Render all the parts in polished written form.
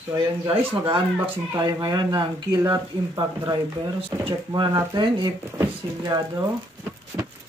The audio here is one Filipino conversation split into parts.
So ayan guys, mag-unboxing tayo ngayon ng Kilap Impact Driver. So, check muna natin if silyado.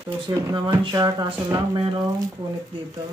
So sealed naman siya, kaso lang merong punit dito.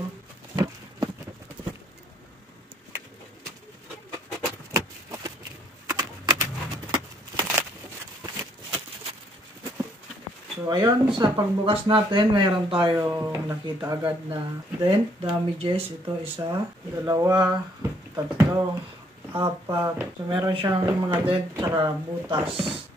So ayun, sa pagbukas natin, mayroon tayong nakita agad na dent, damages. Ito isa, dalawa, tatlo, apat. So meron siyang mga dent tsaka butas.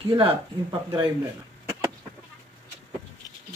Kilap Impact Driver.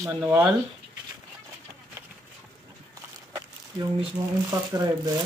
Manual. Yung mismong impact driver.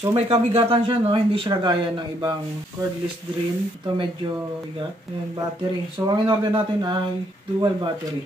So may kabigatan siya, no? Hindi siya kagaya ng ibang cordless drill. Ito medyo bigat. Yung battery. So ang in-order natin ay dual battery.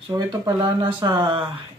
So ito pala nasa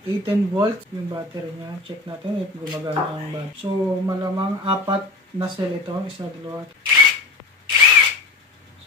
18 volts yung battery niya. Check natin if gumagana ang battery. So malamang apat na cell ito. Isa, dalawa.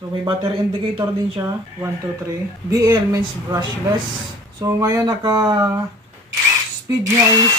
So may battery indicator din siya. 1, 2, 3. BL means brushless. So ngayon naka speed niya is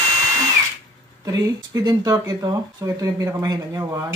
3. Speed and torque ito. So ito yung pinakamahina niya. 1,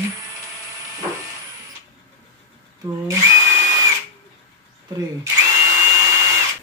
2, 3.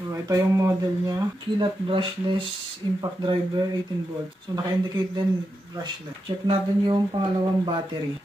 So ito yung model niya. Kilap brushless impact driver 18 volts. So naka-indicate din brushless. Check natin yung pangalawang battery.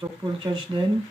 So full charge din.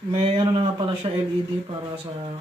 May ano na nga pala siya, LED para sa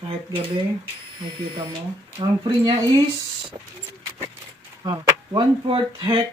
kahit gabi. Makikita mo. Ang free niya is 1/4 hex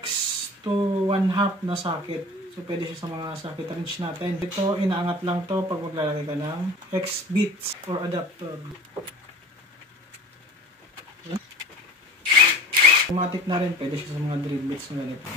to 1/2 na socket. So pwede siya sa mga socket wrench natin. Ito, inaangat lang to pag maglalagay ka ng hex bits or adapter. Automatic na rin. Pwede siya sa mga drill bits na ganito.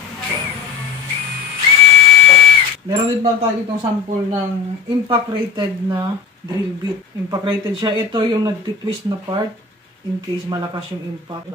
Meron din ba tayo itong sample ng impact rated na drill bit. Impact rated siya. Ito yung nag-twist na part in case malakas yung impact.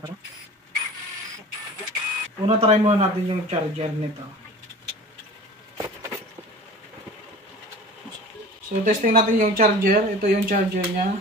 Una, try muna natin yung charger nito. So, testing natin yung charger. Ito yung charger niya.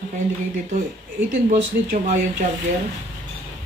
Naka-indicate dito. 18 volts lithium ion charger.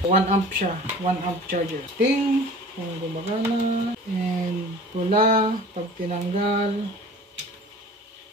1 amp siya. 1 amp charger. Ting! Kung gumagana. And pula. Pag tinanggal.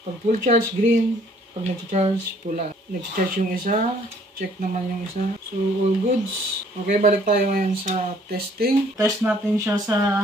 Pag full charge, green. Pag nag-charge, pula. Nag-charge yung isa. Check naman yung isa. So, all goods. Okay, balik tayo ngayon sa testing. Test natin siya sa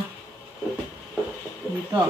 dito.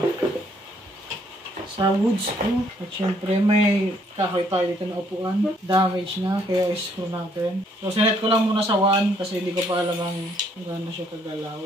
Sa wood screw. At syempre, may kahoy tayo dito na upuan. Damage na, kaya i-screw natin. So, sinet ko lang muna sa 1 kasi hindi ko pa alam ang gano'n siya kagalaw.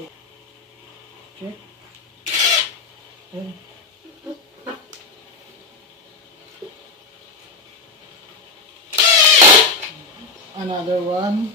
Check. Okay. Another one.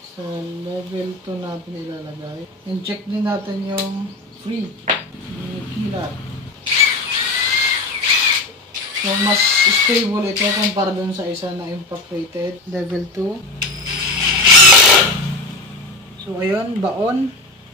So, level 2 natin ilalagay. And check din natin yung free. Yung kilap. So, mas stable ito kumpara dun sa isa na impact rated. Level 2. So, ayun. Baon.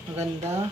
Maganda.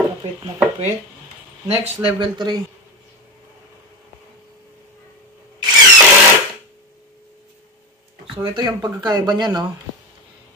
Kapit na kapit. Next, level 3. So, ito yung pagkakaiba niya, no?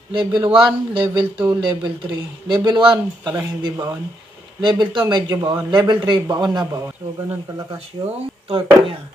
Level 1, level 2, level 3. Level 1, talagang hindi baon. Level 2, medyo baon. Level 3, baon na baon. So, ganun kalakas yung torque niya.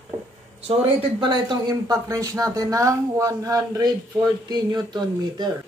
So, rated pala itong impact range natin ng 140 Newton meter.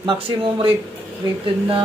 Maximum rated na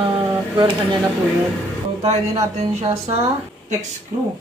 pwersa niya na po yun. So, try din natin siya sa hex screw.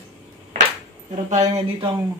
Meron tayo ngayon ditong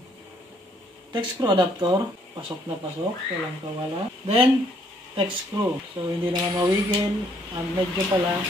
hex screw adapter. Pasok na pasok, walang kawala. Then, hex screw. So, hindi naman mawigil. Medyo pala.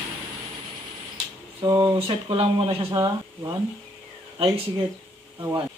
So, set ko lang muna siya sa 1. Ay, sige. 1.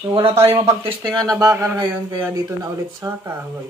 So, wala tayong mapagtestingan na bakal ngayon. Kaya dito na ulit sa kahoy.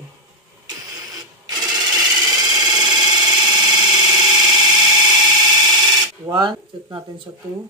Set natin sa 2.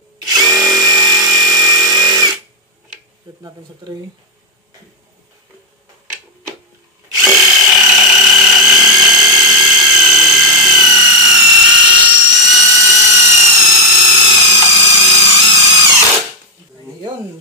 Set natin sa 3.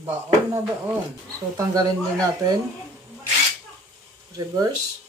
Baon na baon. So, tanggalin din natin. Reverse.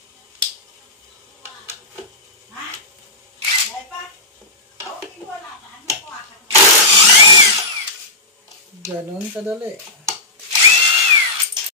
Ganon kadali.